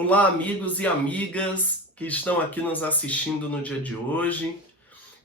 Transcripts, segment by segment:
Olá, amigos e amigas que estão aqui nos assistindo no dia de hoje.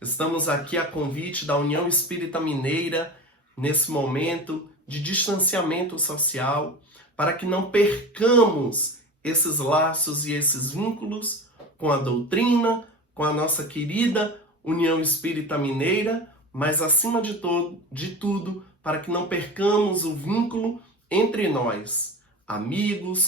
Estamos aqui a convite da União Espírita Mineira, nesse momento de distanciamento social, para que não percamos esses laços e esses vínculos com a doutrina, com a nossa querida União Espírita Mineira, mas acima de tudo, para que não percamos o vínculo entre nós, amigos,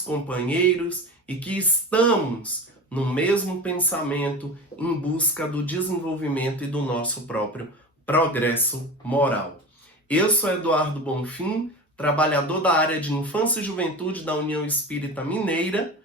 companheiros, e que estamos no mesmo pensamento em busca do desenvolvimento e do nosso próprio progresso moral. Eu sou Eduardo Bonfim, trabalhador da área de Infância e Juventude da União Espírita Mineira,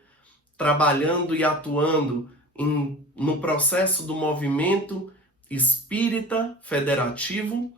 trabalhando e atuando no processo do movimento espírita federativo,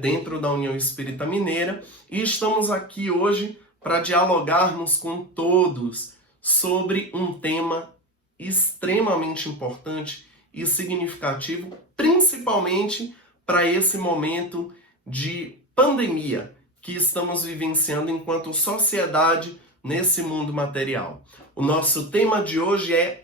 dentro da União Espírita Mineira, e estamos aqui hoje para dialogarmos com todos sobre um tema extremamente importante e significativo, principalmente para esse momento de pandemia que estamos vivenciando enquanto sociedade nesse mundo material. O nosso tema de hoje é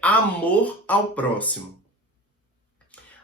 amor ao próximo.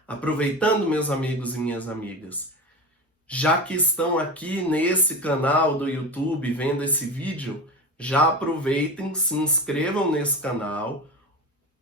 Aproveitando, meus amigos e minhas amigas, já que estão aqui nesse canal do YouTube vendo esse vídeo, já aproveitem, se inscrevam nesse canal,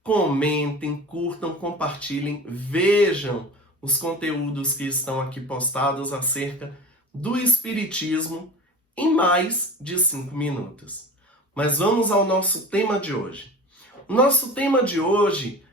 comentem, curtam, compartilhem, vejam os conteúdos que estão aqui postados acerca do Espiritismo em mais de 5 minutos. Mas vamos ao nosso tema de hoje. O nosso tema de hoje,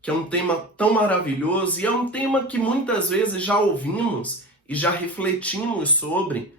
que é um tema tão maravilhoso e é um tema que muitas vezes já ouvimos e já refletimos sobre,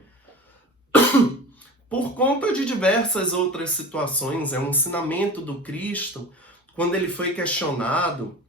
por conta de diversas outras situações. É um ensinamento do Cristo, quando ele foi questionado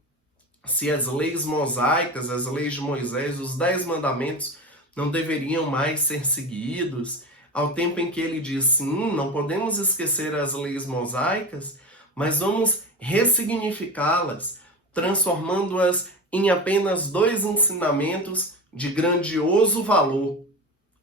se as leis mosaicas, as leis de Moisés, os 10 mandamentos não deveriam mais ser seguidos, ao tempo em que ele diz, sim, não podemos esquecer as leis mosaicas, mas vamos ressignificá-las, transformando-as em apenas 2 ensinamentos de grandioso valor.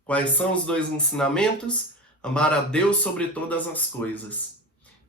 Quais são os 2 ensinamentos? Amar a Deus sobre todas as coisas.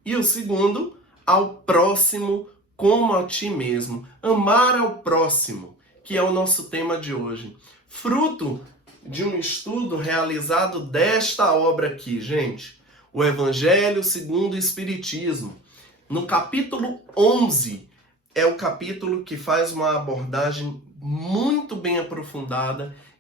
E o segundo, ao próximo como a ti mesmo. Amar ao próximo, que é o nosso tema de hoje. Fruto de um estudo realizado desta obra aqui, gente. O Evangelho segundo o Espiritismo. No capítulo 11, é o capítulo que faz uma abordagem muito bem aprofundada,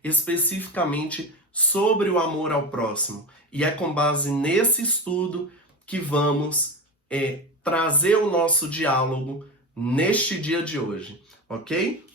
especificamente sobre o amor ao próximo. E é com base nesse estudo que vamos trazer o nosso diálogo neste dia de hoje, ok?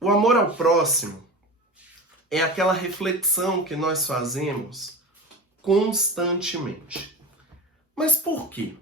O amor ao próximo é aquela reflexão que nós fazemos constantemente. Mas por quê?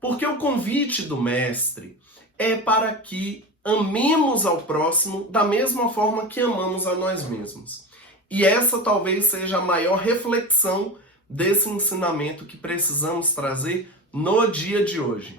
Porque o convite do Mestre é para que amemos ao próximo da mesma forma que amamos a nós mesmos. E essa talvez seja a maior reflexão desse ensinamento que precisamos trazer no dia de hoje.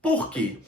Por quê?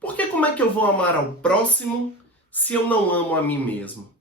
Porque como é que eu vou amar ao próximo se eu não amo a mim mesmo?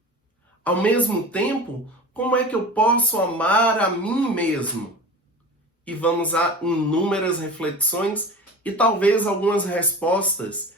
Ao mesmo tempo, como é que eu posso amar a mim mesmo? E vamos a inúmeras reflexões e talvez algumas respostas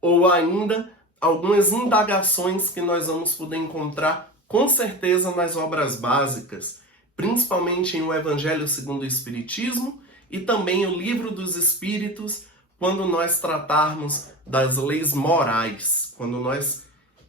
ou ainda algumas indagações que nós vamos poder encontrar com certeza nas obras básicas, principalmente em O Evangelho segundo o Espiritismo e também o Livro dos Espíritos, quando nós tratarmos das leis morais, quando nós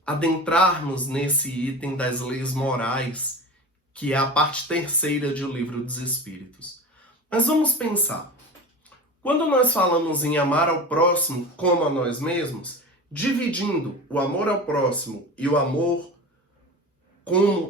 adentrarmos nesse item das leis morais, que é a parte terceira de O Livro dos Espíritos. Mas vamos pensar. Quando nós falamos em amar ao próximo como a nós mesmos, dividindo o amor ao próximo e o amor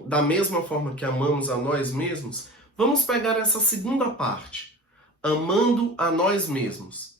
da mesma forma que amamos a nós mesmos, vamos pegar essa segunda parte, amando a nós mesmos.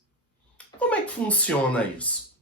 Como é que funciona isso?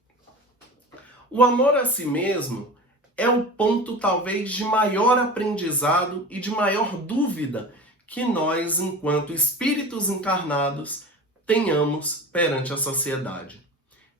O amor a si mesmo é o ponto talvez de maior aprendizado e de maior dúvida que nós, enquanto espíritos encarnados, tenhamos perante a sociedade.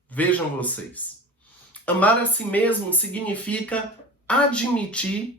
Vejam vocês, amar a si mesmo significa admitir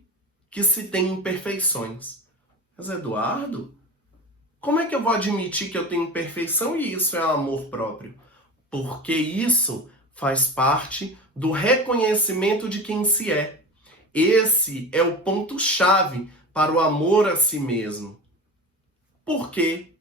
que se tem imperfeições. Mas Eduardo, como é que eu vou admitir que eu tenho imperfeição e isso é amor próprio? porque isso faz parte do reconhecimento de quem se é. Esse é o ponto-chave para o amor a si mesmo. Por quê?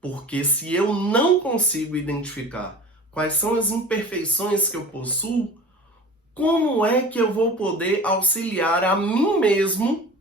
Porque se eu não consigo identificar quais são as imperfeições que eu possuo, como é que eu vou poder auxiliar a mim mesmo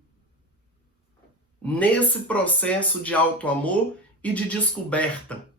nesse processo de autoamor e de descoberta?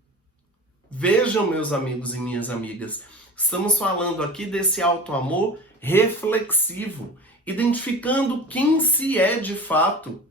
Vejam, meus amigos e minhas amigas, estamos falando aqui desse autoamor reflexivo, identificando quem se é de fato,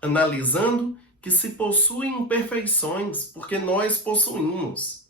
analisando que se possuem imperfeições, porque nós possuímos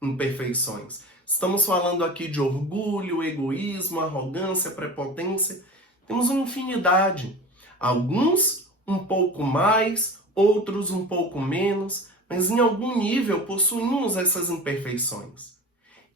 imperfeições. Estamos falando aqui de orgulho, egoísmo, arrogância, prepotência. Temos uma infinidade. Alguns um pouco mais, outros um pouco menos, mas em algum nível possuímos essas imperfeições.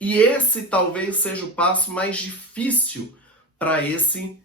E esse talvez seja o passo mais difícil para esse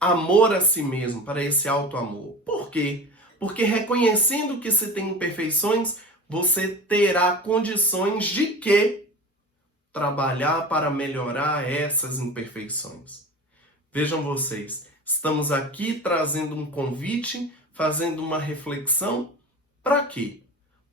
amor a si mesmo, para esse autoamor. Por quê? Porque reconhecendo que se tem imperfeições, você terá condições de quê? Trabalhar para melhorar essas imperfeições. Vejam vocês, estamos aqui trazendo um convite, fazendo uma reflexão, para quê?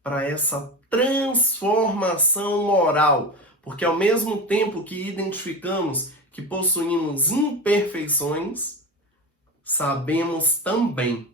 Para essa transformação moral. Porque ao mesmo tempo que identificamos que possuímos imperfeições, sabemos também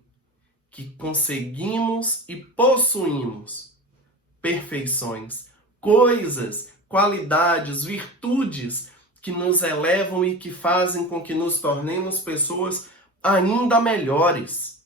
que conseguimos e possuímos perfeições, coisas, qualidades, virtudes que nos elevam e que fazem com que nos tornemos pessoas ainda melhores,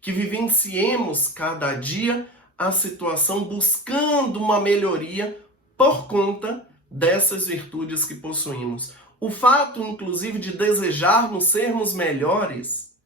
que vivenciemos cada dia a situação buscando uma melhoria por conta dessas virtudes que possuímos. O fato, inclusive, de desejarmos sermos melhores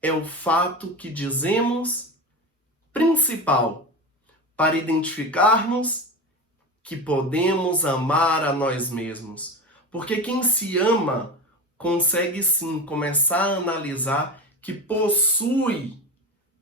é o fato que dizemos principal para identificarmos que podemos amar a nós mesmos. Porque quem se ama consegue sim começar a analisar que possui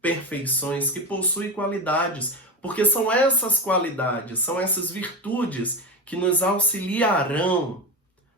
perfeições, que possui qualidades. Porque são essas qualidades, são essas virtudes que nos auxiliarão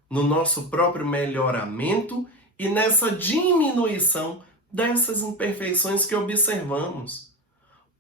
no nosso próprio melhoramento e nessa diminuição dessas imperfeições que observamos.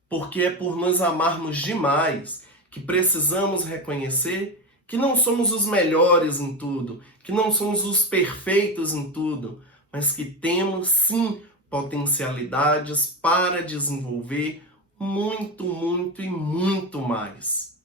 Porque é por nos amarmos demais que precisamos reconhecer que não somos os melhores em tudo, que não somos os perfeitos em tudo, mas que temos sim potencialidades para desenvolver muito, muito e muito mais.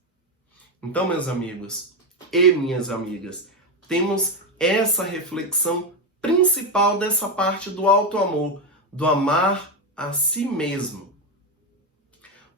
Então, meus amigos e minhas amigas, temos essa reflexão principal dessa parte do autoamor, do amar a si mesmo.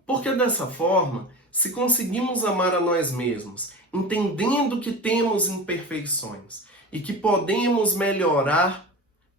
Porque dessa forma, se conseguimos amar a nós mesmos, entendendo que temos imperfeições e que podemos melhorar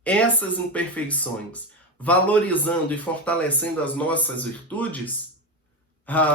essas imperfeições, valorizando e fortalecendo as nossas virtudes,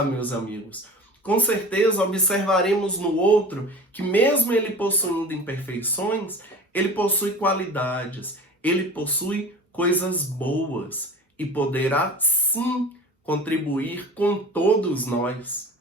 meus amigos, com certeza observaremos no outro que mesmo ele possuindo imperfeições, ele possui qualidades, ele possui coisas boas e poderá sim contribuir com todos nós.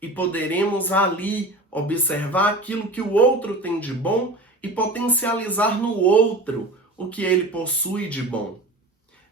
E poderemos ali observar aquilo que o outro tem de bom e potencializar no outro o que ele possui de bom.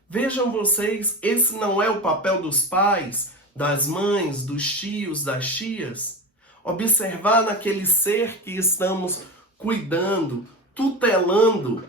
Vejam vocês, esse não é o papel dos pais, das mães, dos tios, das tias? Observar naquele ser que estamos cuidando, tutelando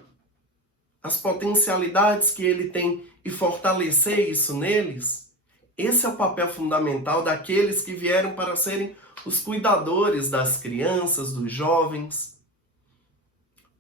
as potencialidades que ele tem e fortalecer isso neles? Esse é o papel fundamental daqueles que vieram para serem os cuidadores das crianças, dos jovens.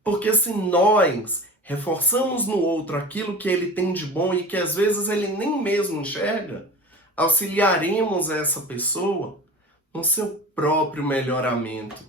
Porque se nós reforçamos no outro aquilo que ele tem de bom e que às vezes ele nem mesmo enxerga, auxiliaremos essa pessoa no seu próprio melhoramento.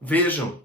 Vejam,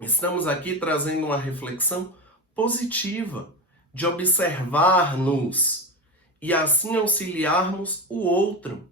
estamos aqui trazendo uma reflexão positiva, de observar-nos e assim auxiliarmos o outro.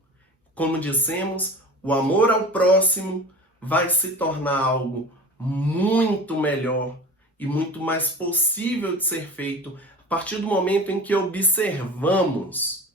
Como dissemos, o amor ao próximo vai se tornar algo muito melhor e muito mais possível de ser feito a partir do momento em que observamos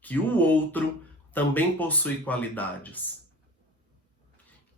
que o outro também possui qualidades.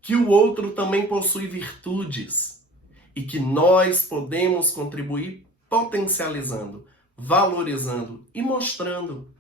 que o outro também possui virtudes e que nós podemos contribuir potencializando, valorizando e mostrando.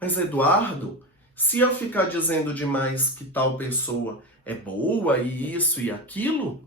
Mas, Eduardo, se eu ficar dizendo demais que tal pessoa é boa e isso e aquilo,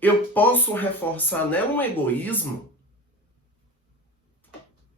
eu posso reforçar nela um egoísmo.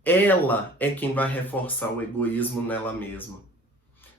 Ela é quem vai reforçar o egoísmo nela mesma.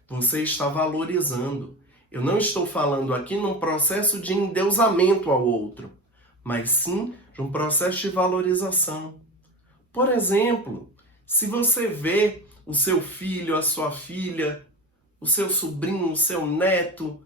Você está valorizando. Eu não estou falando aqui num processo de endeusamento ao outro, mas sim de um processo de valorização. Por exemplo, se você vê o seu filho, a sua filha, o seu sobrinho, o seu neto,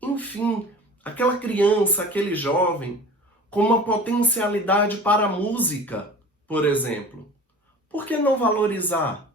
enfim, aquela criança, aquele jovem, com uma potencialidade para a música, por exemplo, por que não valorizar?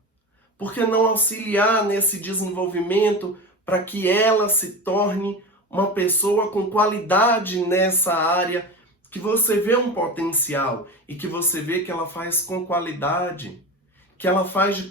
Por que não auxiliar nesse desenvolvimento para que ela se torne uma pessoa com qualidade nessa área, que você vê um potencial e que você vê que ela faz com qualidade, que ela faz de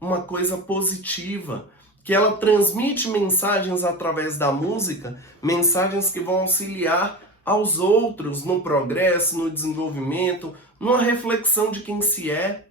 uma coisa positiva, que ela transmite mensagens através da música, mensagens que vão auxiliar aos outros no progresso, no desenvolvimento, numa reflexão de quem se é,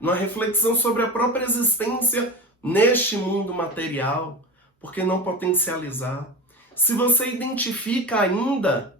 numa reflexão sobre a própria existência neste mundo material. Por que não potencializar? Se você identifica ainda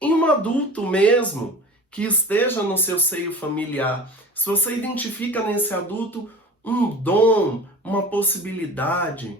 em um adulto mesmo que esteja no seu seio familiar, se você identifica nesse adulto um dom, uma possibilidade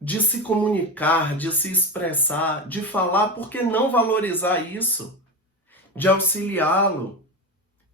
de se comunicar, de se expressar, de falar, por que não valorizar isso? De auxiliá-lo,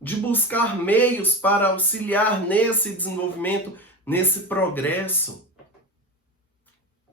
de buscar meios para auxiliar nesse desenvolvimento, nesse progresso.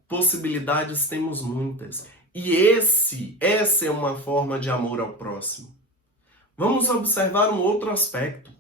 Possibilidades temos muitas. E essa é uma forma de amor ao próximo. Vamos observar um outro aspecto.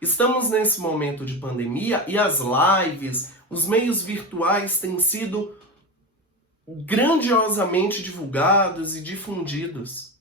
Estamos nesse momento de pandemia e as lives, os meios virtuais têm sido grandiosamente divulgados e difundidos.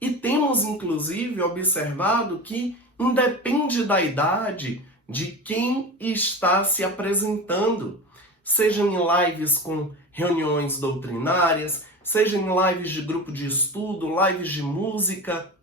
E temos, inclusive, observado que independe da idade de quem está se apresentando, seja em lives com reuniões doutrinárias, seja em lives de grupo de estudo, lives de música,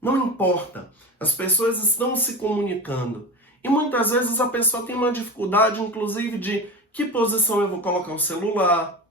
não importa. As pessoas estão se comunicando. E muitas vezes a pessoa tem uma dificuldade, inclusive, de que posição eu vou colocar o celular,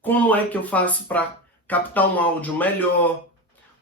como é que eu faço para captar um áudio melhor,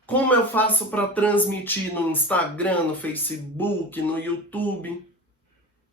como eu faço para transmitir no Instagram, no Facebook, no YouTube.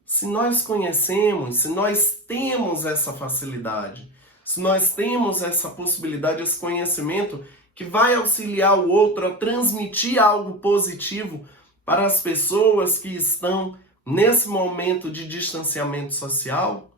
Se nós conhecemos, se nós temos essa facilidade, se nós temos essa possibilidade, esse conhecimento que vai auxiliar o outro a transmitir algo positivo para as pessoas que estão nesse momento de distanciamento social,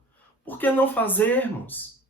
por que não fazermos?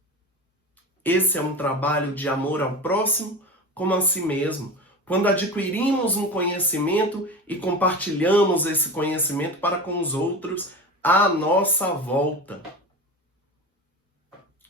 Esse é um trabalho de amor ao próximo como a si mesmo. Quando adquirimos um conhecimento e compartilhamos esse conhecimento para com os outros à nossa volta.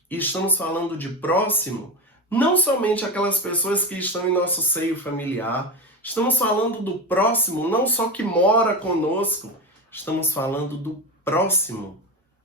E estamos falando de próximo, não somente aquelas pessoas que estão em nosso seio familiar. Estamos falando do próximo, não só que mora conosco. Estamos falando do próximo,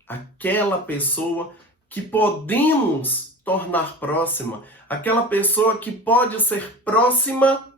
aquela pessoa que podemos tornar próxima, aquela pessoa que pode ser próxima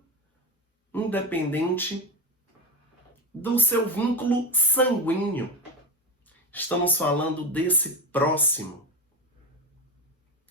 independente do seu vínculo sanguíneo. Estamos falando desse próximo,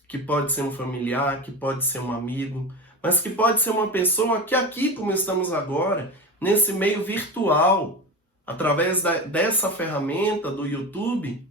que pode ser um familiar, que pode ser um amigo, mas que pode ser uma pessoa que aqui, como estamos agora, nesse meio virtual, através dessa ferramenta do YouTube,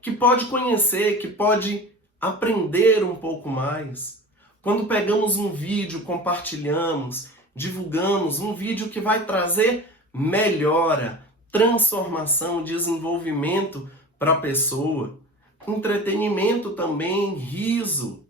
que pode conhecer, que pode aprender um pouco mais. Quando pegamos um vídeo, compartilhamos, divulgamos um vídeo que vai trazer melhora, transformação, desenvolvimento para a pessoa, entretenimento também, riso,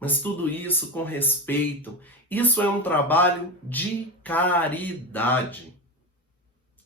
mas tudo isso com respeito. Isso é um trabalho de caridade.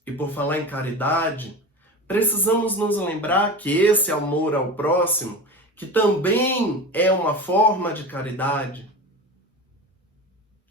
E por falar em caridade, precisamos nos lembrar que esse amor ao próximo, que também é uma forma de caridade.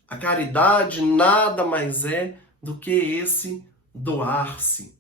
A caridade nada mais é do que esse doar-se,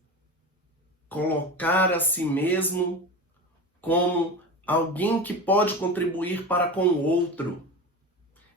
colocar a si mesmo como alguém que pode contribuir para com o outro.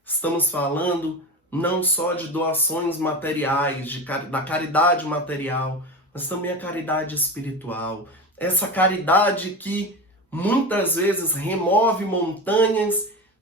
Estamos falando não só de doações materiais, da caridade material, mas também a caridade espiritual. Essa caridade que muitas vezes remove montanhas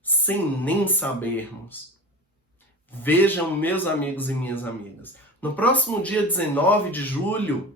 sem nem sabermos. Vejam, meus amigos e minhas amigas, no próximo dia 19 de julho,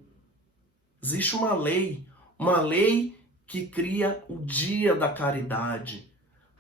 existe uma lei que cria o Dia da Caridade.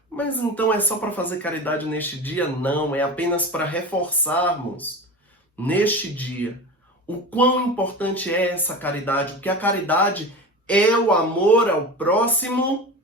Mas então é só para fazer caridade neste dia? Não, é apenas para reforçarmos neste dia o quão importante é essa caridade, porque a caridade é o amor ao próximo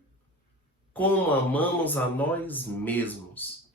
como amamos a nós mesmos.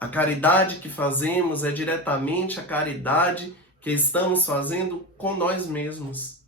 A caridade que fazemos é diretamente a caridade que estamos fazendo com nós mesmos,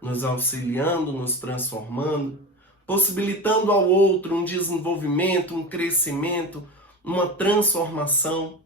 nos auxiliando, nos transformando, possibilitando ao outro um desenvolvimento, um crescimento, uma transformação.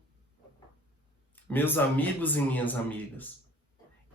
Meus amigos e minhas amigas,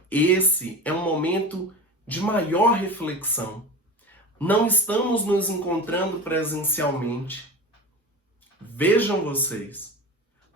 esse é um momento de maior reflexão. Não estamos nos encontrando presencialmente. Vejam vocês,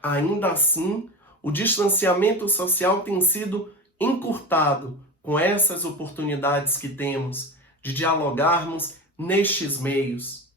ainda assim, o distanciamento social tem sido encurtado com essas oportunidades que temos de dialogarmos nestes meios.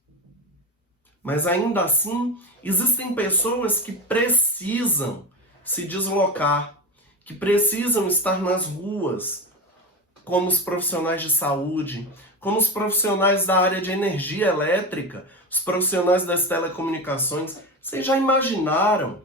Mas ainda assim, existem pessoas que precisam se deslocar, que precisam estar nas ruas, como os profissionais de saúde, como os profissionais da área de energia elétrica, os profissionais das telecomunicações. Vocês já imaginaram?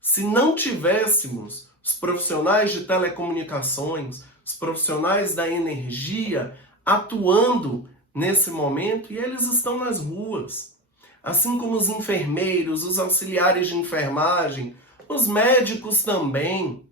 Se não tivéssemos os profissionais de telecomunicações, os profissionais da energia atuando nesse momento, e eles estão nas ruas. Assim como os enfermeiros, os auxiliares de enfermagem, os médicos também,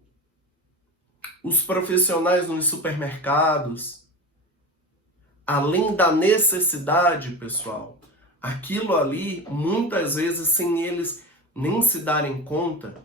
os profissionais nos supermercados. Além da necessidade, pessoal, aquilo ali, muitas vezes, sem eles nem se darem conta,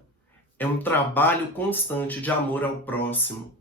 é um trabalho constante de amor ao próximo.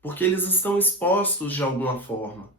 Porque eles estão expostos de alguma forma.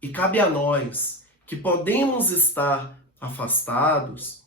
E cabe a nós, que podemos estar afastados,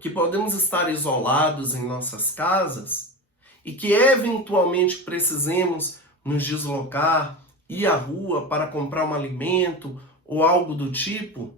que podemos estar isolados em nossas casas, e que eventualmente precisemos nos deslocar, ir à rua para comprar um alimento ou algo do tipo,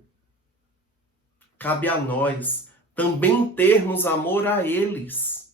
cabe a nós também termos amor a eles.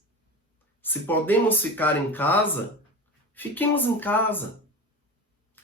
Se podemos ficar em casa, fiquemos em casa.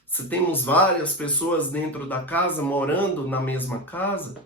Se temos várias pessoas dentro da casa, morando na mesma casa,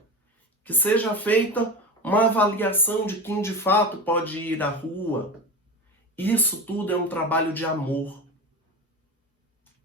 que seja feita uma avaliação de quem de fato pode ir à rua. Isso tudo é um trabalho de amor.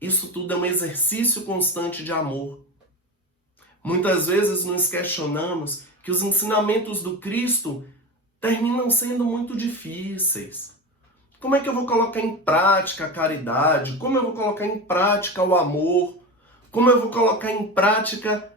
Isso tudo é um exercício constante de amor. Muitas vezes nos questionamos que os ensinamentos do Cristo terminam sendo muito difíceis. Como é que eu vou colocar em prática a caridade? Como eu vou colocar em prática o amor? Como eu vou colocar em prática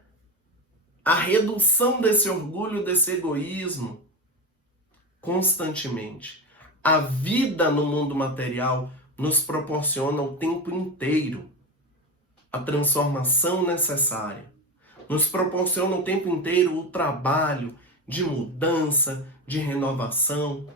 a redução desse orgulho, desse egoísmo? Constantemente. A vida no mundo material nos proporciona o tempo inteiro a transformação necessária. Nos proporciona o tempo inteiro o trabalho de mudança, de renovação.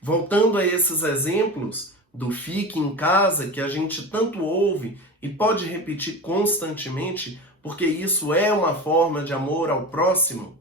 Voltando a esses exemplos do fique em casa, que a gente tanto ouve e pode repetir constantemente, porque isso é uma forma de amor ao próximo.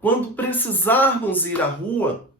Quando precisarmos ir à rua,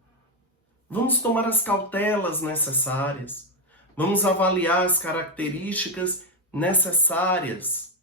vamos tomar as cautelas necessárias. Vamos avaliar as características necessárias.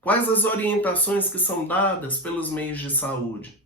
Quais as orientações que são dadas pelos meios de saúde?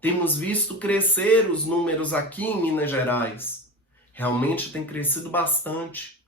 Temos visto crescer os números aqui em Minas Gerais. Realmente tem crescido bastante.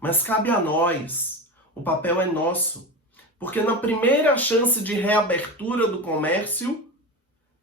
Mas cabe a nós. O papel é nosso. Porque na primeira chance de reabertura do comércio,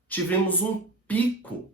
tivemos um pico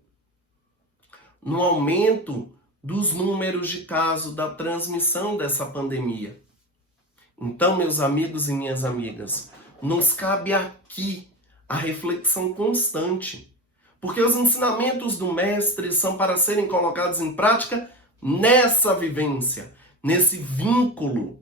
no aumento dos números de casos da transmissão dessa pandemia. Então, meus amigos e minhas amigas, nos cabe aqui a reflexão constante. Porque os ensinamentos do Mestre são para serem colocados em prática nessa vivência, nesse vínculo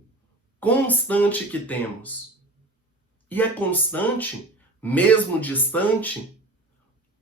constante que temos. E é constante, mesmo distante,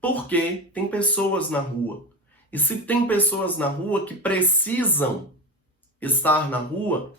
porque tem pessoas na rua. E se tem pessoas na rua que precisam estar na rua,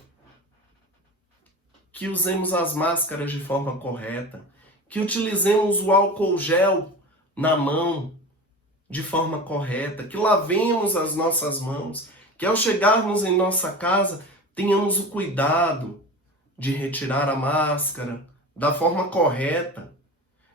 que usemos as máscaras de forma correta, que utilizemos o álcool gel na mão de forma correta, que lavemos as nossas mãos, que ao chegarmos em nossa casa tenhamos o cuidado de retirar a máscara da forma correta,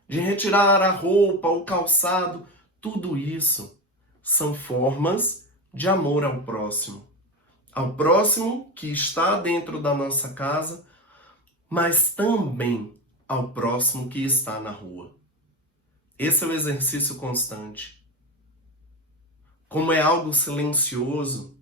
de retirar a roupa, o calçado. Tudo isso são formas de amor ao próximo que está dentro da nossa casa, mas também ao próximo que está na rua. Esse é o exercício constante. Como é algo silencioso,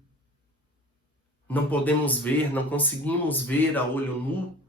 não podemos ver, não conseguimos ver a olho nu,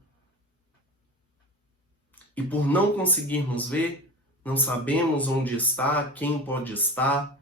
e por não conseguirmos ver, não sabemos onde está, quem pode estar.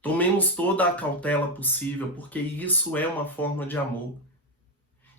Tomemos toda a cautela possível, porque isso é uma forma de amor.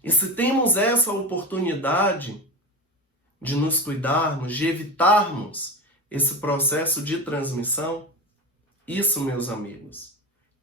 E se temos essa oportunidade de nos cuidarmos, de evitarmos esse processo de transmissão, isso, meus amigos,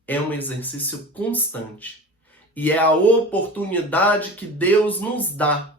é um exercício constante. E é a oportunidade que Deus nos dá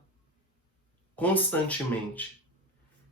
constantemente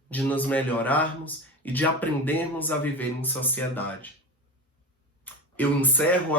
de nos melhorarmos e de aprendermos a viver em sociedade. Eu encerro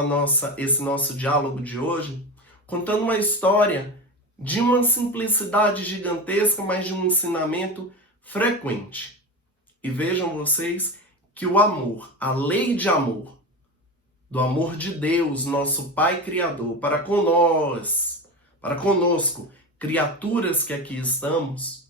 esse nosso diálogo de hoje contando uma história de uma simplicidade gigantesca, mas de um ensinamento frequente. E vejam vocês que o amor, a lei de amor, do amor de Deus, nosso Pai Criador, para conosco, criaturas que aqui estamos,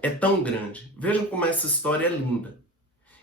é tão grande. Vejam como essa história é linda.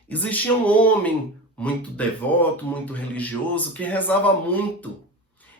Existia um homem muito devoto, muito religioso, que rezava muito.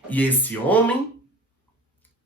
E esse homem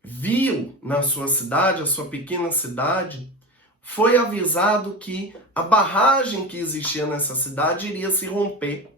viu na sua cidade, a sua pequena cidade, foi avisado que a barragem que existia nessa cidade iria se romper.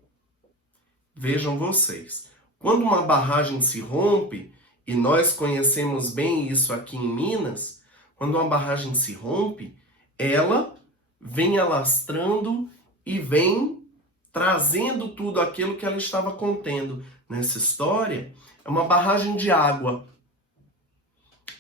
Vejam vocês, quando uma barragem se rompe, e nós conhecemos bem isso aqui em Minas, quando uma barragem se rompe, ela vem alastrando e vem trazendo tudo aquilo que ela estava contendo. Nessa história, é uma barragem de água.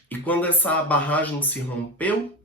E quando essa barragem se rompeu,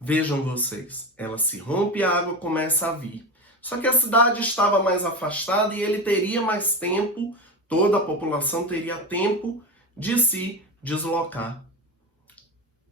vejam vocês, ela se rompe e a água começa a vir. Só que a cidade estava mais afastada e ele teria mais tempo, toda a população teria tempo de se deslocar.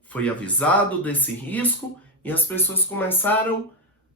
Foi avisado desse risco e as pessoas começaram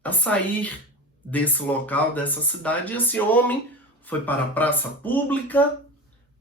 a sair desse local, dessa cidade. E esse homem foi para a praça pública,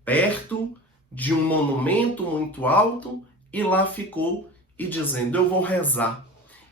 perto de um monumento muito alto, e lá ficou e dizendo: eu vou rezar.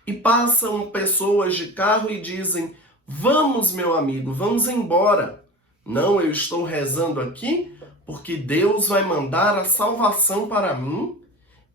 E passam pessoas de carro e dizem: vamos, meu amigo, vamos embora. Não, eu estou rezando aqui porque Deus vai mandar a salvação para mim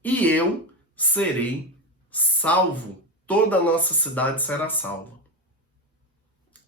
e eu serei salvo. Toda a nossa cidade será salva.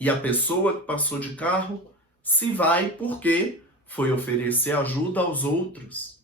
E a pessoa que passou de carro se vai porque foi oferecer ajuda aos outros.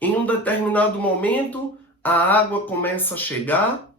Em um determinado momento, a água começa a chegar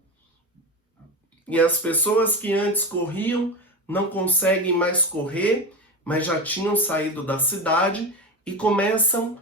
e as pessoas que antes corriam não conseguem mais correr, mas já tinham saído da cidade e começam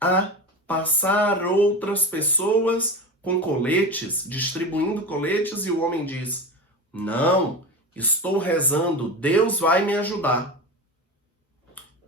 a passar outras pessoas com coletes, distribuindo coletes, e o homem diz: não, estou rezando, Deus vai me ajudar.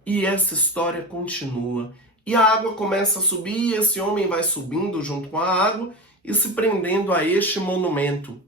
E essa história continua. E a água começa a subir, e esse homem vai subindo junto com a água e se prendendo a este monumento.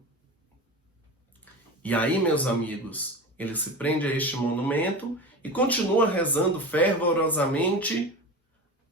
E aí, meus amigos, ele se prende a este monumento e continua rezando fervorosamente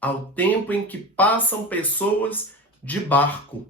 ao tempo em que passam pessoas de barco,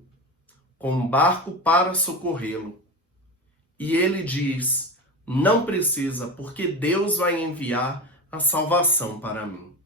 com um barco para socorrê-lo. E ele diz: não precisa, porque Deus vai enviar a salvação para mim.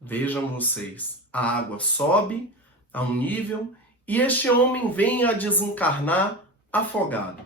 Vejam vocês, a água sobe a um nível e este homem vem a desencarnar afogado.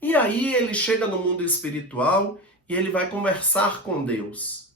E aí ele chega no mundo espiritual e ele vai conversar com Deus.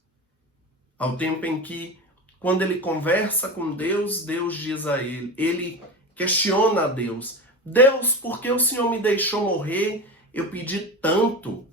Ao tempo em que, quando ele conversa com Deus, Deus diz a ele, ele questiona a Deus: Deus, por que o Senhor me deixou morrer? Eu pedi tanto.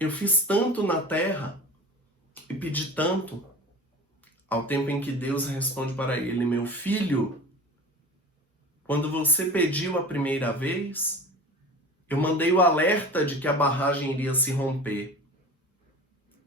Eu fiz tanto na terra e pedi tanto. Ao tempo em que Deus responde para ele: meu filho, quando você pediu a primeira vez, eu mandei o alerta de que a barragem iria se romper.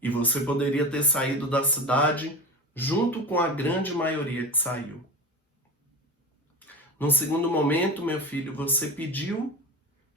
E você poderia ter saído da cidade junto com a grande maioria que saiu. Num segundo momento, meu filho, você pediu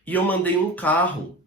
e eu mandei um carro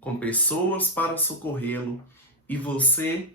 com pessoas para socorrê-lo e você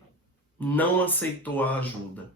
não aceitou a ajuda.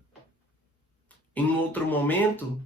Em outro momento,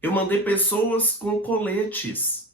eu mandei pessoas com coletes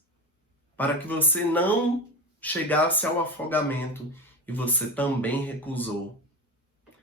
para que você não chegasse ao afogamento e você também recusou.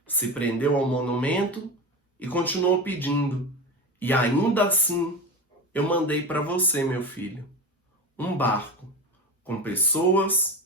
Se prendeu ao monumento e continuou pedindo. E ainda assim, eu mandei para você, meu filho, um barco com pessoas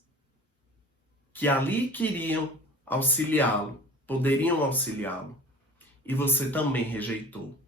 que ali queriam auxiliá-lo, poderiam auxiliá-lo. E você também rejeitou.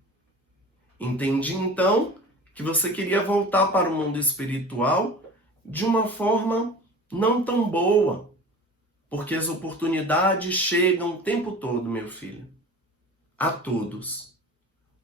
Entendi então que você queria voltar para o mundo espiritual de uma forma não tão boa, porque as oportunidades chegam o tempo todo, meu filho, a todos.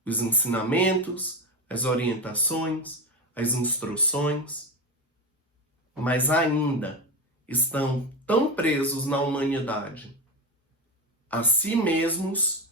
Os ensinamentos, as orientações, as instruções, mas ainda estão tão presos na humanidade, a si mesmos,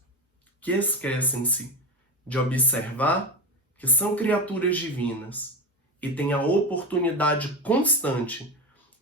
que esquecem-se de observar que são criaturas divinas e têm a oportunidade constante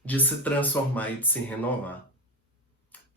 de se transformar e de se renovar.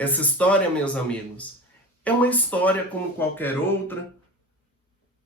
Essa história, meus amigos, é uma história como qualquer outra.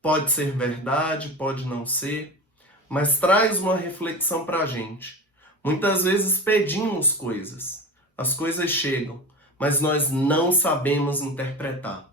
Pode ser verdade, pode não ser, mas traz uma reflexão para a gente. Muitas vezes pedimos coisas, as coisas chegam, mas nós não sabemos interpretar.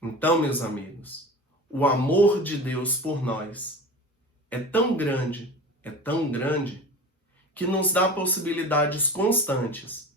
Então, meus amigos, o amor de Deus por nós é tão grande, que nos dá possibilidades constantes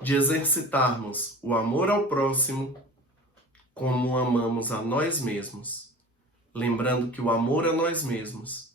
de exercitarmos o amor ao próximo como amamos a nós mesmos. Lembrando que o amor a nós mesmos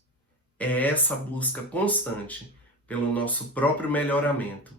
é essa busca constante pelo nosso próprio melhoramento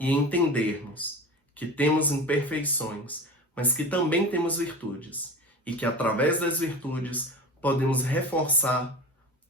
e entendermos que temos imperfeições, mas que também temos virtudes e que através das virtudes podemos reforçar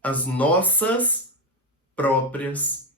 as nossas próprias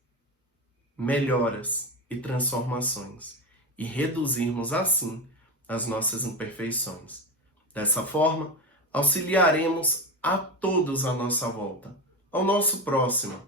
melhoras e transformações e reduzirmos assim as nossas imperfeições. Dessa forma, auxiliaremos a todos à nossa volta, ao nosso próximo,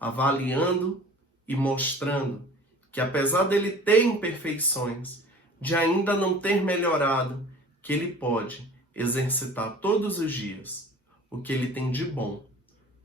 avaliando e mostrando que apesar dele ter imperfeições, de ainda não ter melhorado, que ele pode exercitar todos os dias o que ele tem de bom,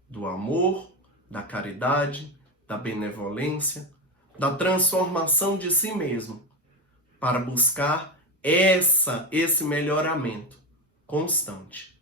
do amor, da caridade, da benevolência, da transformação de si mesmo, para buscar esse melhoramento constante.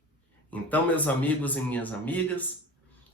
Então, meus amigos e minhas amigas,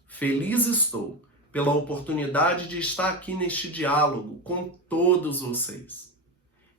feliz estou pela oportunidade de estar aqui neste diálogo com todos vocês.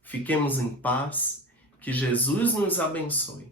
Fiquemos em paz, que Jesus nos abençoe.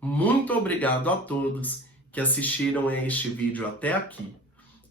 Muito obrigado a todos que assistiram a este vídeo até aqui.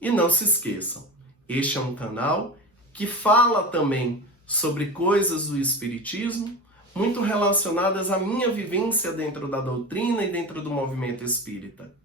E não se esqueçam, este é um canal que fala também sobre coisas do Espiritismo, muito relacionadas à minha vivência dentro da doutrina e dentro do movimento espírita.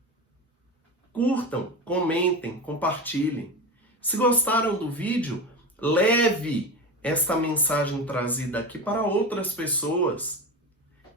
Curtam, comentem, compartilhem. Se gostaram do vídeo, leve esta mensagem trazida aqui para outras pessoas.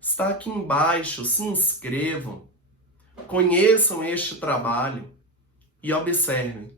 Está aqui embaixo, se inscrevam, conheçam este trabalho e observem.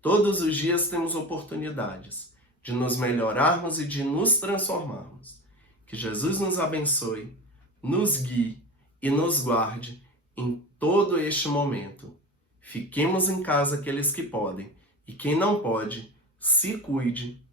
Todos os dias temos oportunidades de nos melhorarmos e de nos transformarmos. Que Jesus nos abençoe, nos guie e nos guarde em todo este momento. Fiquemos em casa aqueles que podem, e quem não pode, se cuide,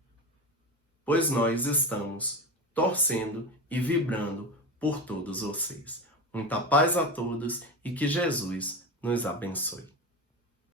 pois nós estamos torcendo e vibrando por todos vocês. Muita paz a todos e que Jesus nos abençoe.